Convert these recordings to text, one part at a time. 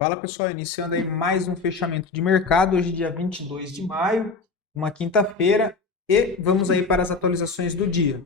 Fala pessoal, iniciando aí mais um fechamento de mercado, hoje dia 22 de maio, uma quinta-feira, e vamos aí para as atualizações do dia.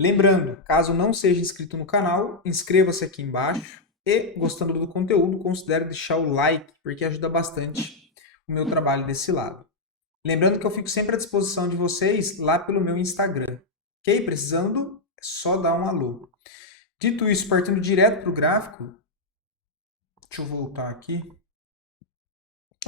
Lembrando, caso não seja inscrito no canal, inscreva-se aqui embaixo e, gostando do conteúdo, considere deixar o like, porque ajuda bastante o meu trabalho desse lado. Lembrando que eu fico sempre à disposição de vocês lá pelo meu Instagram, ok? Precisando, é só dar um alô. Dito isso, partindo direto para o gráfico, deixa eu voltar aqui.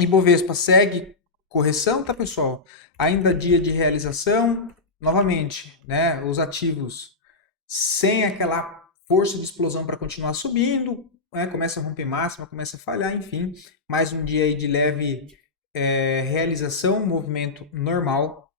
Ibovespa segue correção, tá, pessoal? Ainda dia de realização. Novamente, né? Os ativos sem aquela força de explosão para continuar subindo, né? Começa a romper máxima, começa a falhar, enfim. Mais um dia aí de leve realização, movimento normal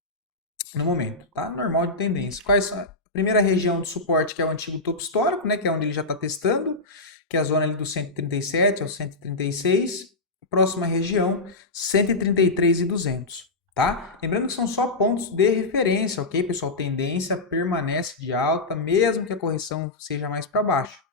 no momento, tá? Normal de tendência. Quais são? A primeira região de suporte, que é o antigo topo histórico, né? Que é onde ele já está testando, que é a zona ali do 137 ao 136. Próxima região, 133 e 200, tá? Lembrando que são só pontos de referência, ok, pessoal? Tendência permanece de alta, mesmo que a correção seja mais para baixo,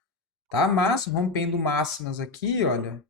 tá? Mas rompendo máximas aqui, olha,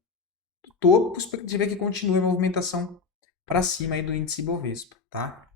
do topo, perspectiva é que continue a movimentação para cima aí do índice Bovespa, tá?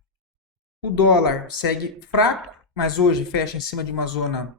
O dólar segue fraco, mas hoje fecha em cima de uma zona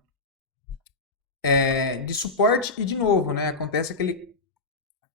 de suporte e de novo, né? Acontece aquele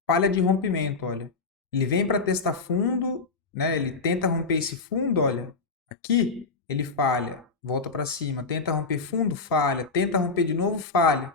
falha de rompimento, olha. Ele vem para testar fundo, né? Ele tenta romper esse fundo, olha. Aqui ele falha, volta para cima, tenta romper fundo, falha, tenta romper de novo, falha.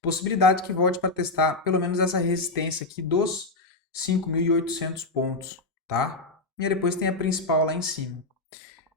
Possibilidade que volte para testar pelo menos essa resistência aqui dos 5.800 pontos, tá? E depois tem a principal lá em cima.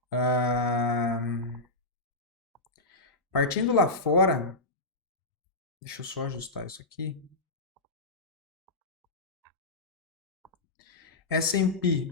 Ah, partindo lá fora, deixa eu só ajustar isso aqui. S&P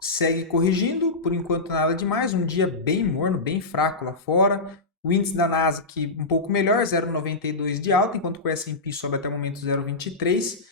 segue corrigindo, por enquanto nada demais, um dia bem morno, bem fraco lá fora. O índice da Nasdaq um pouco melhor, 0,92 de alta, enquanto que o S&P sobe até o momento 0,23.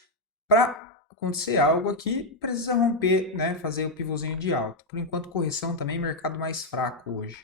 Para acontecer algo aqui, precisa romper, né, fazer o pivôzinho de alta. Por enquanto, correção também, mercado mais fraco hoje.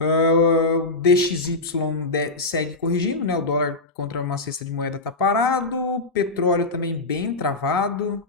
O DXY segue corrigindo, né? O dólar contra uma cesta de moeda está parado, petróleo também bem travado,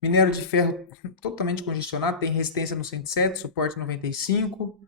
minério de ferro totalmente congestionado, tem resistência no 107, suporte 95,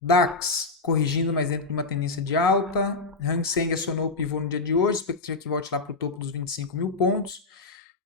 DAX corrigindo, mas dentro de uma tendência de alta, Hang Seng acionou o pivô no dia de hoje, expectativa que volte lá para o topo dos 25 mil pontos,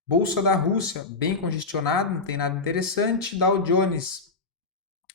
Bolsa da Rússia bem congestionado, não tem nada interessante, Dow Jones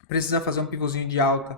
precisa fazer um pivôzinho de alta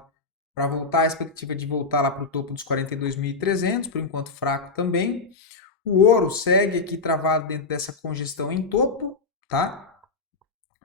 para voltar, a expectativa de voltar lá para o topo dos 42.300, por enquanto fraco também. O ouro segue aqui travado dentro dessa congestão em topo, tá?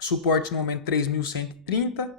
Suporte no momento 3.130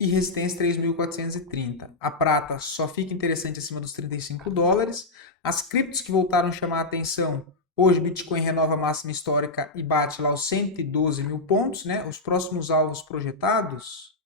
e resistência 3.430. A prata só fica interessante acima dos 35 dólares. As criptos que voltaram a chamar a atenção, hoje Bitcoin renova a máxima histórica e bate lá os 112 mil pontos, né? Os próximos alvos projetados.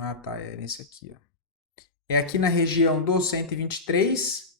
Ah, tá, é esse aqui, ó. É aqui na região do 123,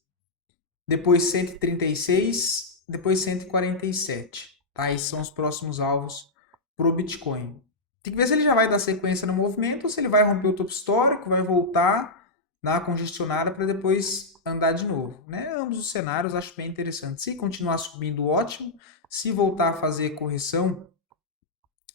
depois 136, depois 147. Tá? Esses são os próximos alvos para o Bitcoin. Tem que ver se ele já vai dar sequência no movimento ou se ele vai romper o topo histórico, vai voltar na congestionada para depois andar de novo. Né? Ambos os cenários acho bem interessante. Se continuar subindo, ótimo. Se voltar a fazer correção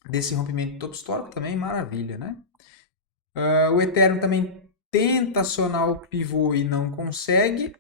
desse rompimento do topo histórico, também maravilha. Né? O Ethereum também tenta acionar o pivô e não consegue.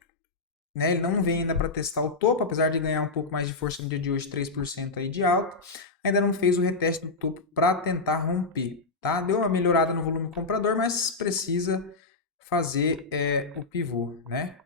Né? Ele não vem ainda para testar o topo, apesar de ganhar um pouco mais de força no dia de hoje, 3% aí de alta. Ainda não fez o reteste do topo para tentar romper. Tá? Deu uma melhorada no volume comprador, mas precisa fazer o pivô. Né?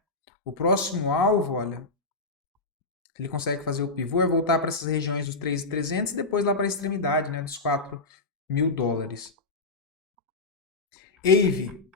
O próximo alvo, olha, ele consegue fazer o pivô é voltar para essas regiões dos 3.300 e depois lá para a extremidade, né, dos 4.000 dólares. AVE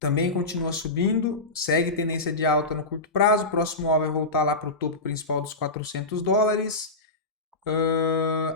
também continua subindo, segue tendência de alta no curto prazo. O próximo alvo é voltar lá para o topo principal dos 400 dólares.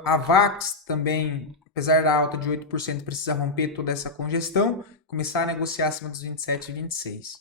A VAX também, apesar da alta de 8%, precisa romper toda essa congestão, começar a negociar acima dos 27 e 26.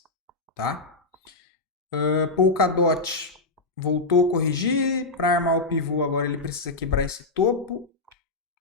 Tá? Polkadot voltou a corrigir. Para armar o pivô, agora ele precisa quebrar esse topo,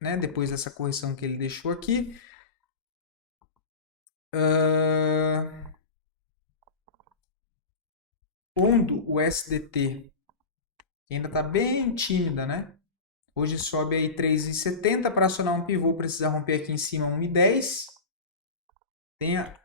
né? Depois dessa correção que ele deixou aqui. Ondo, o SDT, que ainda está bem tímida, né? Hoje sobe aí 3,70. Para acionar um pivô, precisa romper aqui em cima 1,10. Tem a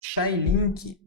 Chailink.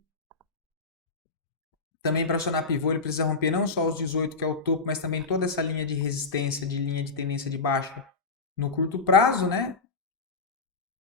Também para acionar pivô, ele precisa romper não só os 18, que é o topo, mas também toda essa linha de resistência, de linha de tendência de baixa no curto prazo, né?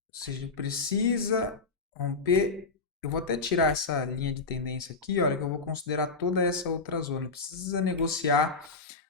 Ou seja, precisa romper. Eu vou até tirar essa linha de tendência aqui, olha, que eu vou considerar toda essa outra zona. Precisa negociar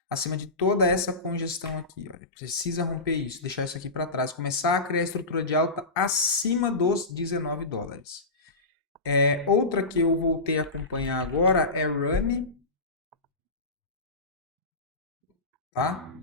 acima de toda essa congestão aqui, olha. Precisa romper isso, deixar isso aqui para trás, começar a criar estrutura de alta acima dos 19 dólares. Outra que eu voltei a acompanhar agora é Runny, tá?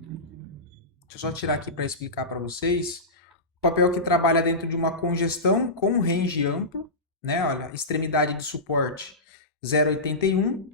Deixa eu só tirar aqui para explicar para vocês. O papel que trabalha dentro de uma congestão com range amplo, né? Olha, extremidade de suporte 0,81,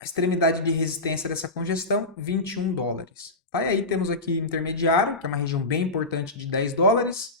a extremidade de resistência dessa congestão 21 dólares. Tá? E aí temos aqui intermediário, que é uma região bem importante de 10 dólares.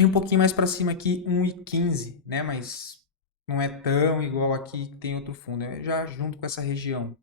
E um pouquinho mais para cima aqui 1,15, né? Mas não é tão igual aqui que tem outro fundo, é já junto com essa região.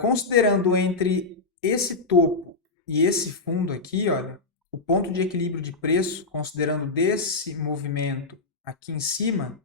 Considerando entre esse topo e esse fundo aqui, olha, o ponto de equilíbrio de preço, considerando desse movimento aqui em cima,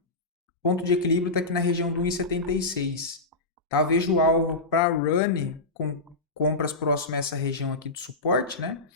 o ponto de equilíbrio está aqui na região do 1,76. Tá? Eu vejo o alvo para Running com compras próximas a essa região aqui do suporte, né?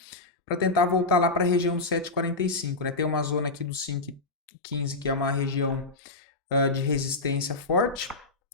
Para tentar voltar lá para a região do 7,45, né? Tem uma zona aqui do 5,15 que é uma região de resistência forte,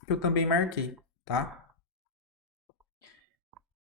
que eu também marquei, tá?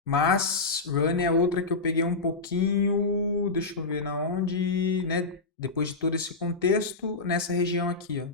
Mas Run é outra que eu peguei um pouquinho, deixa eu ver na onde, né? Depois de todo esse contexto, nessa região aqui, ó,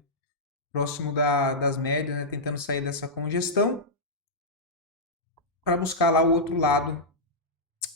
próximo das médias, né? Tentando sair dessa congestão para buscar lá o outro lado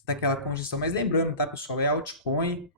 daquela congestão. Mas lembrando, tá, pessoal? É altcoin.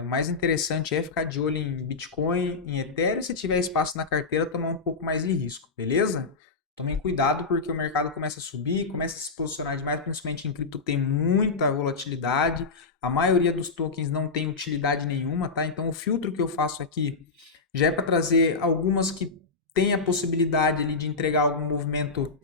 O mais interessante é ficar de olho em Bitcoin, em Ethereum. Se tiver espaço na carteira, tomar um pouco mais de risco, beleza? Tomem cuidado porque o mercado começa a subir, começa a se posicionar demais, principalmente em cripto tem muita volatilidade. A maioria dos tokens não tem utilidade nenhuma, tá? Então o filtro que eu faço aqui já é para trazer algumas que têm a possibilidade ali de entregar algum movimento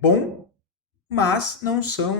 bom, mas não são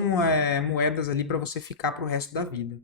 moedas ali para você ficar para o resto da vida.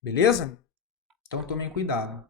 Beleza? Então tomem cuidado.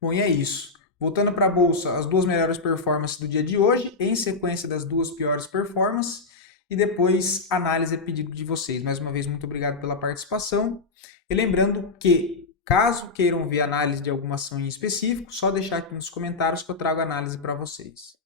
Bom, e é isso. Voltando para a bolsa, as duas melhores performances do dia de hoje, em sequência das duas piores performances, e depois análise a pedido de vocês. Mais uma vez, muito obrigado pela participação. E lembrando que, caso queiram ver análise de alguma ação em específico, só deixar aqui nos comentários que eu trago análise para vocês.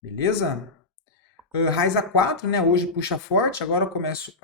Beleza? Raiz A4, né? Hoje puxa forte, agora começo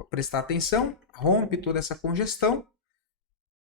a prestar atenção, rompe toda essa congestão.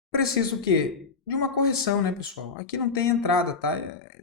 Preciso o quê? De uma correção, né, pessoal? Aqui não tem entrada, tá?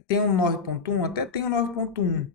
Tem um 9,1, até tem um 9,1,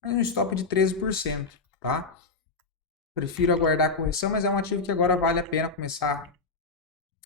mas um stop de 13%, tá? Prefiro aguardar a correção, mas é um ativo que agora vale a pena começar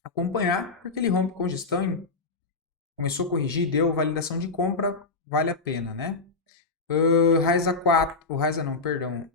a acompanhar, porque ele rompe congestão, começou a corrigir, deu validação de compra, vale a pena, né? Raiz A4, o Raiz não, perdão,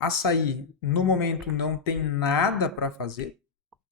Açaí, no momento não tem nada para fazer,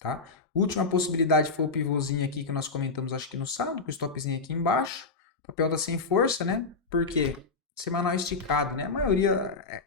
tá? Última possibilidade foi o pivôzinho aqui que nós comentamos, acho que no sábado, com o stopzinho aqui embaixo. O papel tá sem força, né? Por quê? Semanal esticado, né? A maioria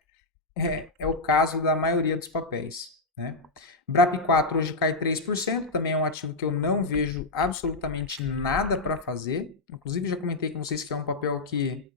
é o caso da maioria dos papéis, né? BRAP4 hoje cai 3%, também é um ativo que eu não vejo absolutamente nada para fazer. Inclusive já comentei com vocês que é um papel que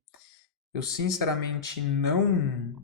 eu sinceramente não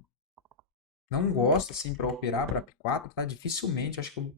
gosto assim para operar BRAP4, tá? Dificilmente, acho que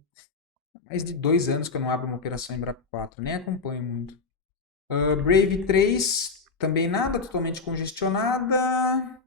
mais de 2 anos que eu não abro uma operação em BRAP4, nem acompanho muito. Brave 3, também nada, totalmente congestionada.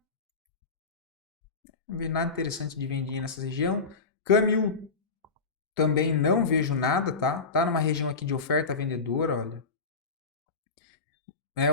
Não vejo nada interessante de vendinha nessa região. Camil, também não vejo nada, tá? Tá numa região aqui de oferta vendedora, olha.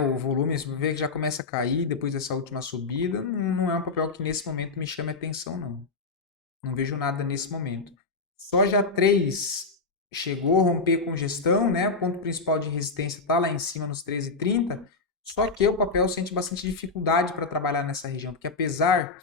O volume, você vê que já começa a cair depois dessa última subida. Não é um papel que nesse momento me chame atenção, não. Não vejo nada nesse momento. Soja 3 chegou a romper congestão, né? O ponto principal de resistência está lá em cima nos 13,30. Só que o papel sente bastante dificuldade para trabalhar nessa região, porque apesar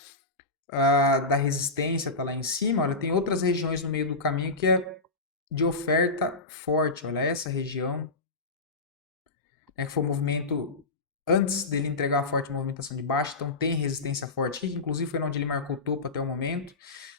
da resistência estar lá em cima, olha, tem outras regiões no meio do caminho que é de oferta forte. Olha essa região, né, que foi um movimento antes dele entregar a forte movimentação de baixa, então tem resistência forte aqui, que inclusive foi onde ele marcou o topo até o momento.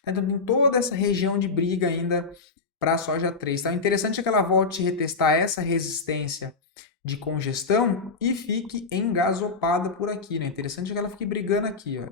Então tem toda essa região de briga ainda para a soja 3. Tá? O interessante é que ela volte a retestar essa resistência de congestão e fique engasopada por aqui. Né? Interessante é que ela fique brigando aqui, ó.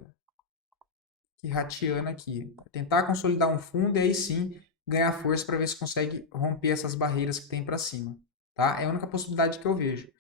Aqui, rateando aqui. Tentar consolidar um fundo e aí sim ganhar força para ver se consegue romper essas barreiras que tem para cima. Tá? É a única possibilidade que eu vejo.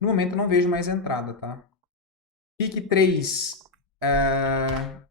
No momento eu não vejo mais entrada, tá? Pique 3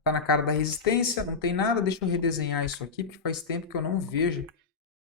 tá na cara da resistência, não tem nada. Deixa eu redesenhar isso aqui, porque faz tempo que eu não vejo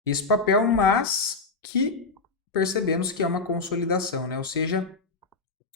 esse papel, mas que percebemos que é uma consolidação, né? Ou seja,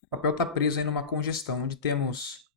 o papel está preso aí numa congestão, onde temos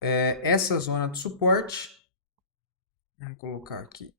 essa zona de suporte. Vamos colocar aqui.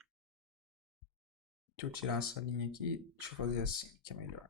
Deixa eu tirar essa linha aqui. Deixa eu fazer assim, que é melhor.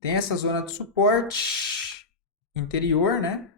Tem essa zona de suporte interior, né?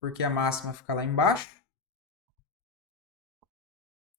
Porque a máxima fica lá embaixo.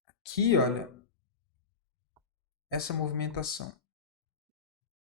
Aqui, olha, essa movimentação.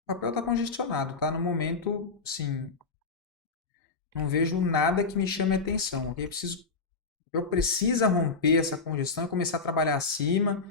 O papel está congestionado, tá? No momento, sim, não vejo nada que me chame a atenção. Okay? Eu preciso romper essa congestão e começar a trabalhar acima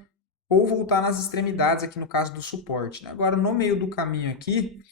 ou voltar nas extremidades aqui no caso do suporte. Né? Agora, no meio do caminho aqui,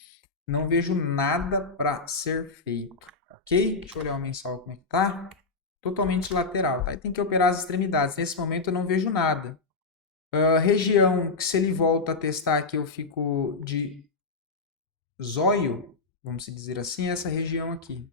não vejo nada para ser feito. Ok? Deixa eu olhar o mensal como é que tá. Totalmente lateral. Tá? E tem que operar as extremidades. Nesse momento eu não vejo nada. Região que se ele volta a testar aqui eu fico de zóio, vamos dizer assim, é essa região aqui,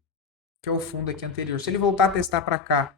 que é o fundo aqui anterior. Se ele voltar a testar para cá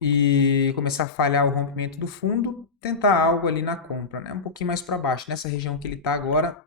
e começar a falhar o rompimento do fundo, tentar algo ali na compra, né? Um pouquinho mais para baixo, nessa região que ele está agora,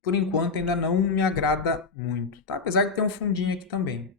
por enquanto ainda não me agrada muito, tá? Apesar de ter um fundinho aqui também.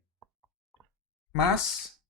Mas,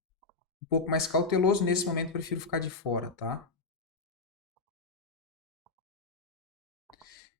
um pouco mais cauteloso, nesse momento prefiro ficar de fora, tá?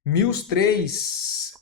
Mills 3,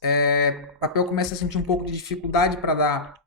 o papel começa a sentir um pouco de dificuldade para dar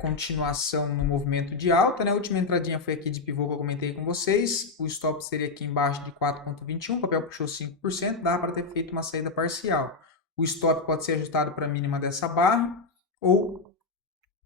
continuação no movimento de alta, né? A última entradinha foi aqui de pivô que eu comentei com vocês. O stop seria aqui embaixo de 4,21, o papel puxou 5%, dá para ter feito uma saída parcial. O stop pode ser ajustado para a mínima dessa barra ou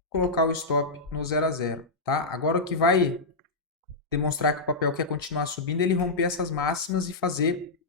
colocar o stop no 0 a 0, tá? Agora o que vai demonstrar que o papel quer continuar subindo, ele romper essas máximas e fazer,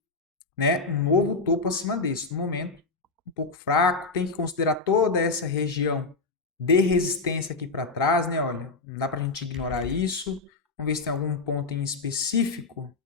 né, um novo topo acima desse. No momento, um pouco fraco, tem que considerar toda essa região de resistência aqui para trás, né? Olha, não dá para a gente ignorar isso. Vamos ver se tem algum ponto em específico. Não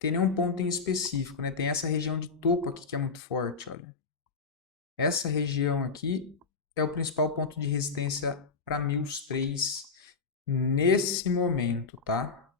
tem nenhum ponto em específico, né? Tem essa região de topo aqui que é muito forte, olha. Essa região aqui é o principal ponto de resistência para Mills 3 nesse momento, tá?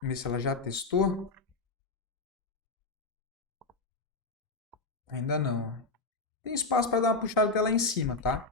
Vamos ver se ela já testou. Ainda não. Tem espaço para dar uma puxada até lá em cima, tá?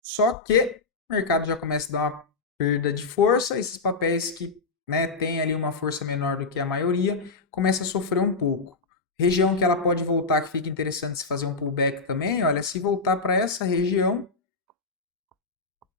Só que o mercado já começa a dar uma perda de força, esses papéis que, né, têm ali uma força menor do que a maioria, começa a sofrer um pouco. Região que ela pode voltar, que fica interessante se fazer um pullback também, olha, se voltar para essa região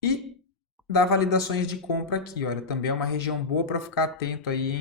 e dar validações de compra aqui, olha, também é uma região boa para ficar atento aí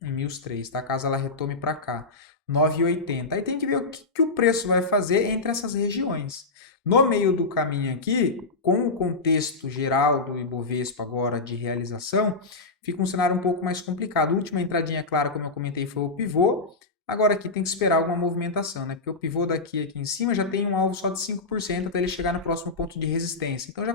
em Mills 3, tá? Caso ela retome para cá, 9,80. Aí tem que ver o que o preço vai fazer entre essas regiões. No meio do caminho aqui, com o contexto geral do Ibovespa agora de realização, fica um cenário um pouco mais complicado. A última entradinha, claro, como eu comentei, foi o pivô. Agora aqui tem que esperar alguma movimentação, né? Porque o pivô daqui aqui em cima já tem um alvo só de 5% até ele chegar no próximo ponto de resistência. Então já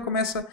começa a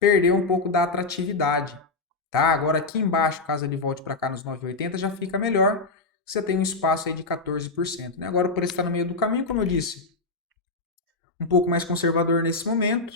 perder um pouco da atratividade, tá? Agora aqui embaixo, caso ele volte para cá nos 9,80, já fica melhor. Você tem um espaço aí de 14%, né? Agora, por estar no meio do caminho, como eu disse, um pouco mais conservador nesse momento,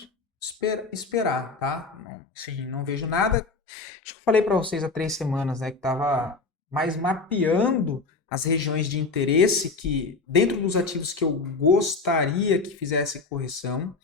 esperar, tá? Não, sim, não vejo nada. Acho que eu falei para vocês há 3 semanas, né, que estava mais mapeando as regiões de interesse que, dentro dos ativos que eu gostaria que fizesse correção,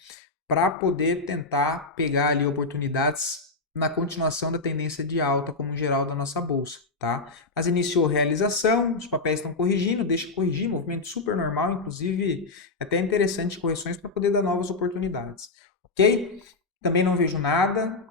para poder tentar pegar ali oportunidades na continuação da tendência de alta como geral da nossa bolsa, tá? Mas iniciou realização, os papéis estão corrigindo, deixa corrigir, movimento super normal, inclusive é até interessante correções para poder dar novas oportunidades, ok? Também não vejo nada.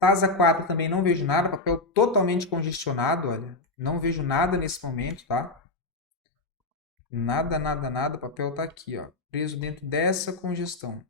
TASA 4 também não vejo nada, papel totalmente congestionado, olha, não vejo nada nesse momento, tá? Nada, nada, nada. O papel tá aqui, ó, preso dentro dessa congestão.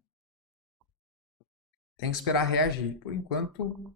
Tem que esperar reagir. Por enquanto,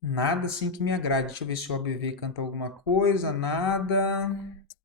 nada assim que me agrade. Deixa eu ver se o OBV canta alguma coisa. Nada.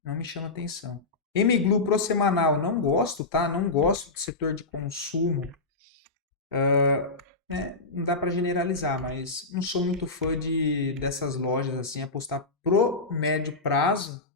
Não me chama atenção. Hemiglu prosemanal. Não gosto, tá? Não gosto do setor de consumo. Não dá para generalizar, mas não sou muito fã dessas lojas assim, apostar pro médio prazo.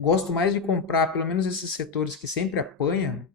Gosto mais de comprar, pelo menos esses setores que sempre apanham,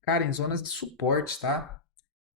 cara, em zonas de suporte, tá?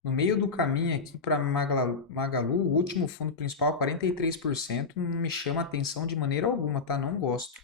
No meio do caminho aqui para Magalu, o último fundo principal, 43%, não me chama atenção de maneira alguma, tá? Não gosto.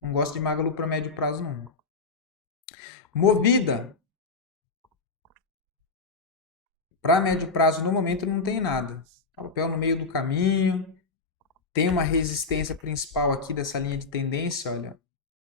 Não gosto de Magalu para médio prazo, não. Movida, para médio prazo, no momento, não tem nada. Papel no meio do caminho. Tem uma resistência principal aqui dessa linha de tendência, olha,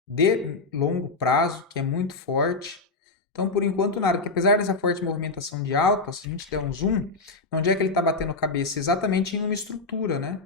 de longo prazo, que é muito forte. Então, por enquanto, nada. Porque apesar dessa forte movimentação de alta, se a gente der um zoom, onde é que ele está batendo cabeça? Exatamente em uma estrutura, né?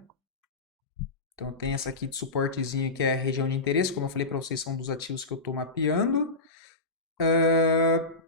Então, tem essa aqui de suportezinho, que é a região de interesse. Como eu falei para vocês, são dos ativos que eu estou mapeando.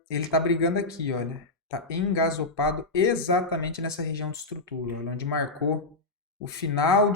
Ele está brigando aqui, olha. Está engasopado exatamente nessa região de estrutura, olha, onde marcou o final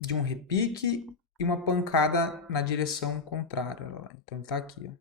de um repique e uma pancada na direção contrária. Ó. Então, ele está aqui. Ó.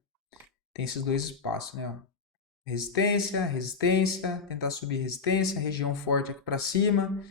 Tem esses dois espaços, né? Ó. Resistência, resistência, tentar subir resistência, região forte aqui para cima.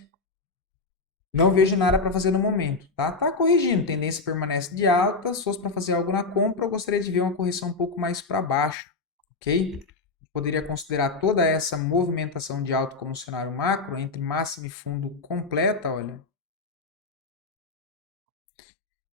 Não vejo nada para fazer no momento, tá? Tá corrigindo, tendência permanece de alta. Se fosse para fazer algo na compra, eu gostaria de ver uma correção um pouco mais para baixo, ok? Poderia considerar toda essa movimentação de alta como cenário macro, entre máximo e fundo completa, olha.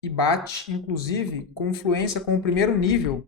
E bate, inclusive, confluência com o primeiro nível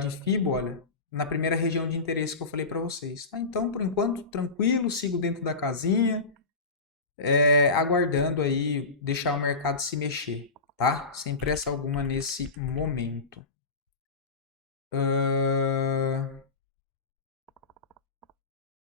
de FIBO, olha, na primeira região de interesse que eu falei para vocês. Tá? Então, por enquanto, tranquilo, sigo dentro da casinha, aguardando aí deixar o mercado se mexer, tá? Sem pressa alguma nesse momento.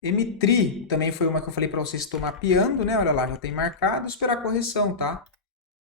M-Tri também foi uma que eu falei para vocês que estou mapeando, né? Olha lá, já tem marcado, esperar a correção, tá?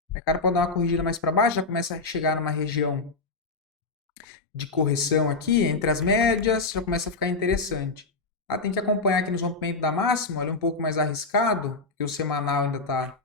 O mercado pode dar uma corrigida mais para baixo, já começa a chegar numa região de correção aqui, entre as médias, já começa a ficar interessante. Ah, tem que acompanhar aqui nos rompimentos da máxima, olha um pouco mais arriscado, porque o semanal ainda está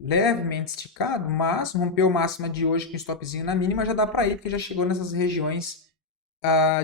levemente esticado, mas rompeu máxima de hoje com stopzinho na mínima, já dá para ir, porque já chegou nessas regiões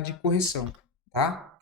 de correção, tá?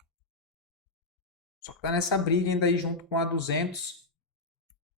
Só que tá nessa briga ainda aí junto com a 200,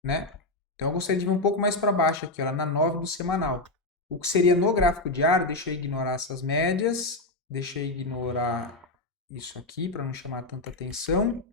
né? Então eu gostaria de ver um pouco mais para baixo aqui, ó, na 9 do semanal. O que seria no gráfico diário, deixa eu ignorar essas médias, deixa eu ignorar isso aqui para não chamar tanta atenção.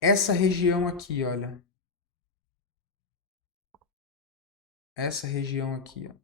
Essa região aqui, olha. Essa região aqui, ó.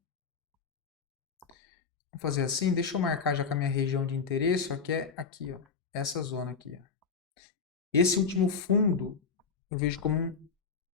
Vou fazer assim, deixa eu marcar já com a minha região de interesse, ó, que é aqui, ó. Essa zona aqui, ó. Esse último fundo eu vejo como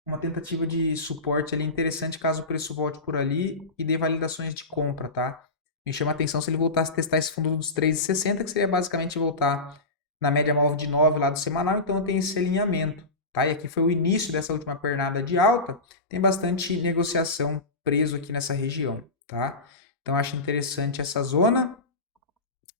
uma tentativa de suporte ali interessante caso o preço volte por ali e dê validações de compra, tá? Me chama a atenção se ele voltasse a testar esse fundo dos 3,60, que seria basicamente voltar na média móvel de 9 lá do semanal, então tem esse alinhamento, tá? E aqui foi o início dessa última pernada de alta, tem bastante negociação preso aqui nessa região, tá? Então acho interessante essa zona,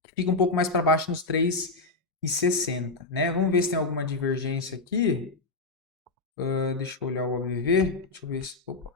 que fica um pouco mais para baixo nos 3,60, né? Vamos ver se tem alguma divergência aqui. Deixa eu olhar o ABV. Deixa eu ver se. Opa.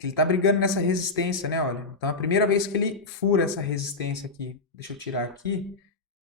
Ele está brigando nessa resistência, né? Olha. Então é a primeira vez que ele fura essa resistência aqui. Deixa eu tirar aqui.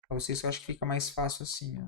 Para vocês eu acho que fica mais fácil assim. Ó.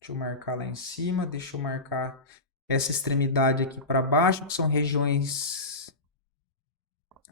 Deixa eu marcar lá em cima. Deixa eu marcar essa extremidade aqui para baixo, que são regiões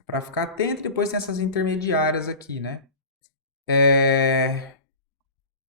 para ficar atento. Depois tem essas intermediárias aqui, né?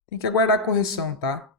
Tem que aguardar a correção, tá?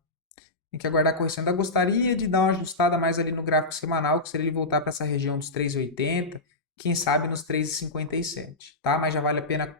Tem que aguardar a correção. Ainda gostaria de dar uma ajustada mais ali no gráfico semanal, que seria ele voltar para essa região dos 3,80, quem sabe nos 3,57, tá? Mas já vale a pena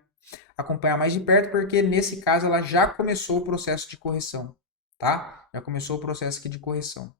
acompanhar mais de perto, porque nesse caso ela já começou o processo de correção, tá? Já começou o processo aqui de correção.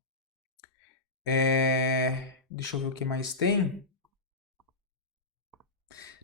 Deixa eu ver o que mais tem.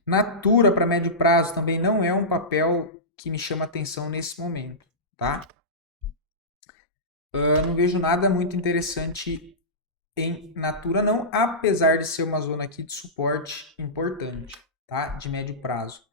Natura para médio prazo também não é um papel me chama atenção nesse momento, tá? Não vejo nada muito interessante em Natura não, apesar de ser uma zona aqui de suporte importante, tá? De médio prazo.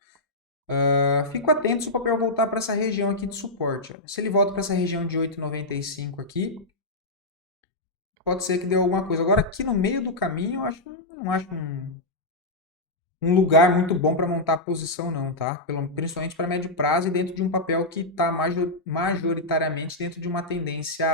Fico atento se o papel voltar para essa região aqui de suporte. Ó. Se ele volta para essa região de 8,95 aqui, pode ser que dê alguma coisa. Agora, aqui no meio do caminho, eu não acho um lugar muito bom para montar a posição não, tá? Principalmente para médio prazo e dentro de um papel que está majoritariamente dentro de uma tendência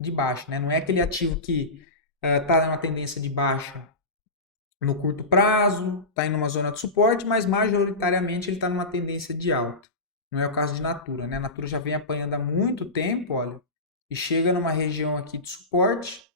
de baixa, né? Não é aquele ativo que está numa tendência de baixa no curto prazo, está em uma zona de suporte, mas majoritariamente ele está numa tendência de alta. Não é o caso de Natura, né? Natura já vem apanhando há muito tempo, olha, e chega numa região aqui de suporte,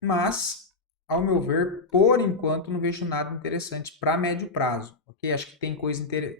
mas, ao meu ver, por enquanto não vejo nada interessante para médio prazo, ok? Acho que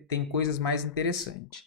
tem coisas mais interessantes,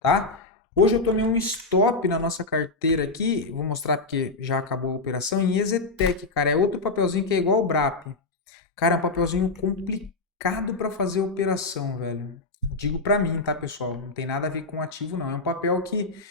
tá? Hoje eu tomei um stop na nossa carteira aqui, vou mostrar porque já acabou a operação, em EZTEC, cara, é outro papelzinho que é igual ao BRAP. Cara, é um papelzinho complicado para fazer operação, velho. Digo para mim, tá, pessoal? Não tem nada a ver com ativo, não. É um papel que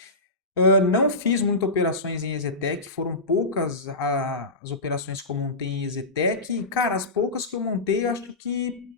não fiz muitas operações em EZTEC, foram poucas as operações que eu montei em EZTEC. E, cara, as poucas que eu montei, acho que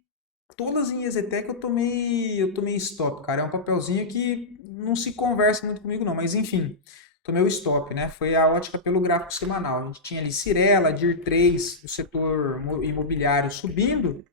todas em EZTEC eu tomei stop, cara. É um papelzinho que não se conversa muito comigo, não. Mas, enfim, tomei o stop, né? Foi a ótica pelo gráfico semanal. A gente tinha ali Cyrela, DIR3, o setor imobiliário subindo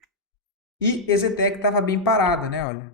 e EZTEC estava bem parada, né? Olha.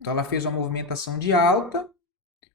Então, ela fez uma movimentação de alta,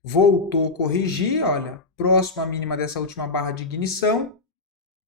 voltou a corrigir, olha, próximo à mínima dessa última barra de ignição,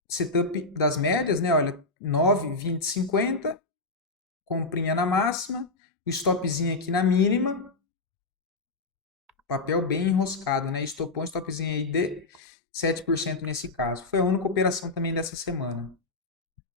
setup das médias, né? Olha, 9, 20, 50, comprinha na máxima, o stopzinho aqui na mínima, papel bem enroscado, né? Estopou um stopzinho aí de 7% nesse caso. Foi a única operação também dessa semana.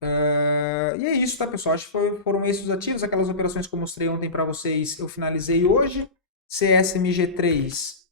E é isso, tá, pessoal? Acho que foram esses os ativos. Aquelas operações que eu mostrei ontem para vocês, eu finalizei hoje. CSMG3,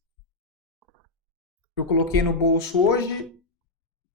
eu coloquei no bolso hoje,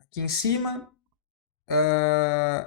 aqui em cima.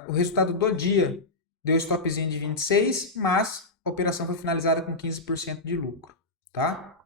O resultado do dia deu stopzinho de 26, mas a operação foi finalizada com 15% de lucro, tá?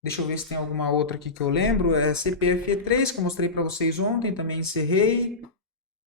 Deixa eu ver se tem alguma outra aqui que eu lembro. É CPFE3, que eu mostrei para vocês ontem, também encerrei.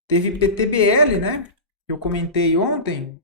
Teve PTBL, né? Eu comentei ontem.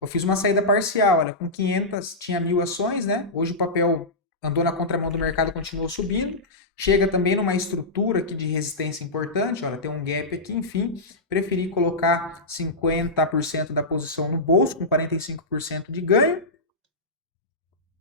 Eu fiz uma saída parcial, olha, com 500, tinha 1.000 ações, né? Hoje o papel andou na contramão do mercado, continuou subindo. Chega também numa estrutura aqui de resistência importante, olha, tem um gap aqui, enfim. Preferi colocar 50% da posição no bolso, com 45% de ganho,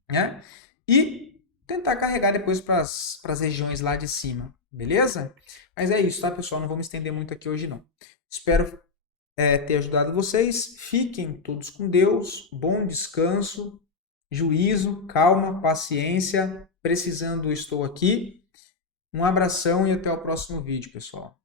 né? E tentar carregar depois para as regiões lá de cima, beleza? Mas é isso, tá, pessoal? Não vou me estender muito aqui hoje, não. Espero ter ajudado vocês. Fiquem todos com Deus. Bom descanso, juízo, calma, paciência. Precisando, estou aqui. Um abração e até o próximo vídeo, pessoal.